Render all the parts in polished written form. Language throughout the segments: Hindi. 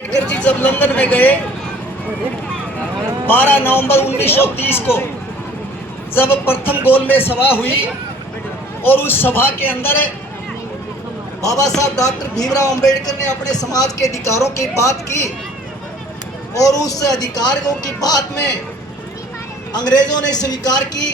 अम्बेडकर जी जब लंदन में गए 12 नवंबर 1930 को जब प्रथम गोलमेज सभा हुई और उस सभा के अंदर बाबा साहब डॉक्टर भीमराव अंबेडकर ने अपने समाज के अधिकारों की बात की और उस अधिकारों की बात में अंग्रेजों ने स्वीकार की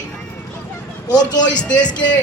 और जो इस देश के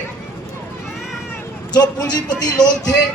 जो पूंजीपति लोग थे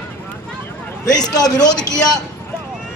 वे इसका विरोध किया।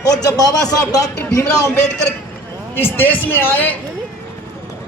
और जब बाबा साहब डॉक्टर भीमराव अंबेडकर इस देश में आए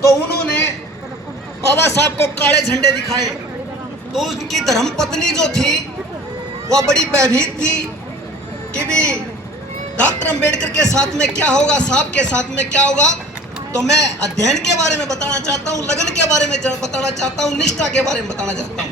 तो उन्होंने बाबा साहब को काले झंडे दिखाए। तो उनकी धर्मपत्नी जो थी वह बड़ी भयभीत थी कि भी डॉक्टर अंबेडकर के साथ में क्या होगा, साहब के साथ में क्या होगा। तो मैं अध्ययन के बारे में बताना चाहता हूँ, लगन के बारे में बताना चाहता हूँ, निष्ठा के बारे में बताना चाहता हूँ।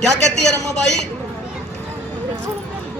क्या कहती है रमा बाई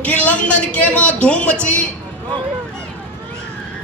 कि लंदन के माँ धूम मची,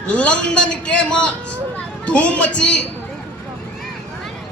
लंदन के माँ धूम मची।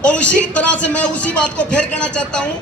और उसी तरह से मैं उसी बात को फिर कहना चाहता हूं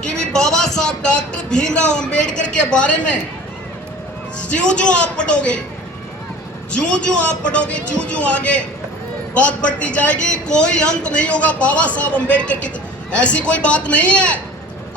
कि भी बाबा साहब डॉक्टर भीमराव अंबेडकर के बारे में ज्यों-ज्यों आप पढ़ोगे, ज्यों-ज्यों आप पढ़ोगे, ज्यों-ज्यों आगे बात बढ़ती जाएगी, कोई अंत नहीं होगा। बाबा साहब अंबेडकर की ऐसी कोई बात नहीं है।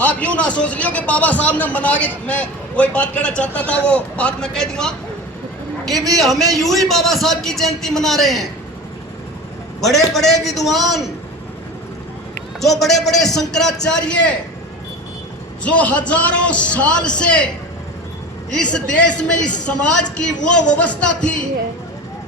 आप यूं ना सोच लियो कि बाबा साहब ने मना के, मैं वही बात कहना चाहता था, वो बात मैं कह दूंगा कि भी हमें यूं ही बाबा साहब की जयंती मना रहे हैं। बड़े बड़े विद्वान, जो बड़े बड़े शंकराचार्य, जो हजारों साल से इस देश में इस समाज की वो व्यवस्था थी,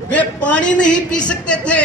वे पानी नहीं पी सकते थे,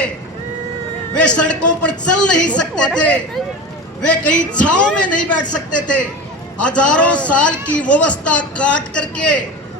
वे सड़कों पर चल नहीं सकते थे, वे कहीं छांव में नहीं बैठ सकते थे। हजारों साल की व्यवस्था काट करके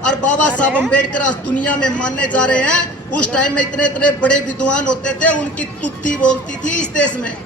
और बाबा साहब अंबेडकर आज दुनिया में मानने जा रहे हैं। उस टाइम में इतने इतने बड़े विद्वान होते थे, उनकी तुत्ती बोलती थी इस देश में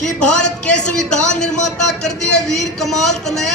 कि भारत के संविधान निर्माता कर दिए वीर कमाल तने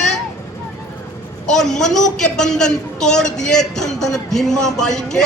और मनु के बंधन तोड़ दिए धन धन भीमा बाई के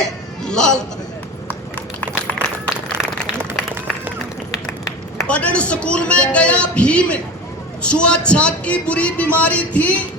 लाल तने। पढ़न स्कूल में गया भीम, छुआछूत की बुरी बीमारी थी,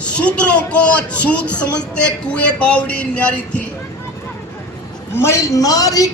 शूद्रों को अछूत समझते कुएं बावड़ी न्यारी थी। मैल नारी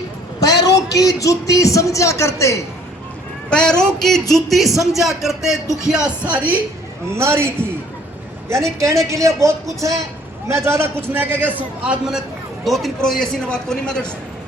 पैरों की जूती समझा करते, पैरों की जूती समझा करते, दुखिया सारी नारी थी। यानी कहने के लिए बहुत कुछ है, मैं ज्यादा कुछ नहीं कह। आज मैंने 2-3 प्रोग्राम ऐसी बात को नहीं, मगर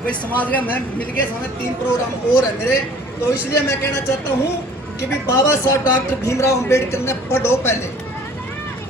कोई समाज गया, मैं मिल गया, समय 3 प्रोग्राम और है मेरे। तो इसलिए मैं कहना चाहता हूँ कि भी बाबा साहब डॉक्टर भीमराव अंबेडकर ने पढ़ो पहले।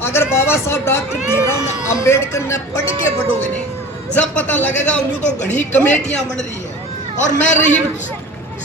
अगर बाबा साहब डॉक्टर भीमराव अंबेडकर ने पढ़ के पढ़ोगे नहीं, जब पता लगेगा उन्हें तो घनी कमेटियां बन रही है। और मैं रही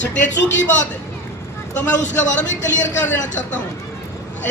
स्टेचू की बात है तो मैं उसके बारे में क्लियर कर देना चाहता हूँ।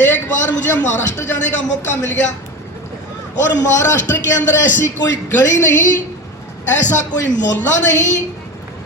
एक बार मुझे महाराष्ट्र जाने का मौका मिल गया और महाराष्ट्र के अंदर ऐसी कोई गली नहीं, ऐसा कोई मोहल्ला नहीं,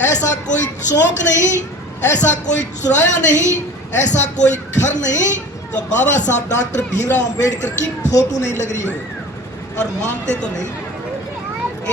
ऐसा कोई चौक नहीं, ऐसा कोई चौराहा नहीं, ऐसा कोई घर नहीं तो बाबा साहब डॉक्टर भीमराव अंबेडकर की फोटो नहीं लग रही हो। और मानते तो नहीं,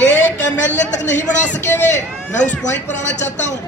एक एमएलए तक नहीं बना सके वे। मैं उस पॉइंट पर आना चाहता हूं।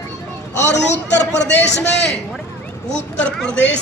और उत्तर प्रदेश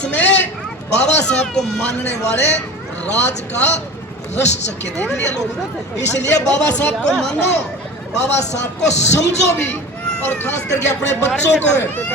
में बाबा साहब को मानने वाले राज का रस चखे देख लिया लोगों ने। इसलिए बाबा साहब को मानो, बाबा साहब को समझो भी, और खास करके अपने बच्चों को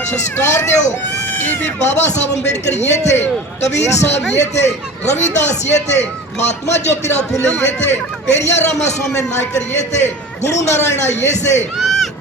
संस्कार दो कि भी बाबा साहब अंबेडकर ये थे, कबीर साहब ये थे, रविदास ये थे, महात्मा ज्योतिराव फुले ये थे, पेरियार रामास्वामी नायकर ये थे, गुरु नारायणा ये से,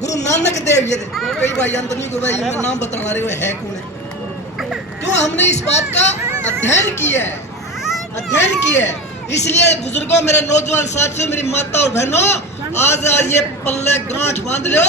गुरु नानक देव ये थे। कई भाई अंदर नहीं, भाई मैं नाम बताना रहे है कौन है। क्यों? हमने इस बात का अध्ययन किया है, अध्ययन किया है। इसलिए बुजुर्गों, मेरे नौजवान साथियों, मेरी माता और बहनों, आज ये पल्ले गांठ बांध लो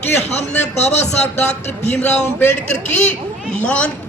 कि हमने बाबा साहब डॉक्टर भीमराव अंबेडकर की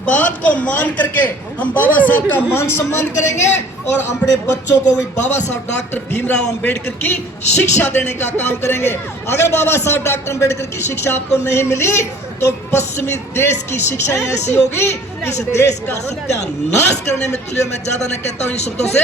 बात को मान करके हम बाबा साहब का मान सम्मान करेंगे और अपने बच्चों को भी बाबा साहब डॉक्टर भीमराव अंबेडकर की शिक्षा देने का काम करेंगे। अगर बाबा साहब डॉक्टर अंबेडकर की शिक्षा आपको नहीं मिली तो पश्चिमी देश की शिक्षा ऐसी होगी, इस देश का सत्यानाश करने में तुल्य। मैं ज्यादा नहीं कहता हूँ इन शब्दों से।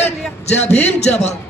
जय भीम, जय भारत।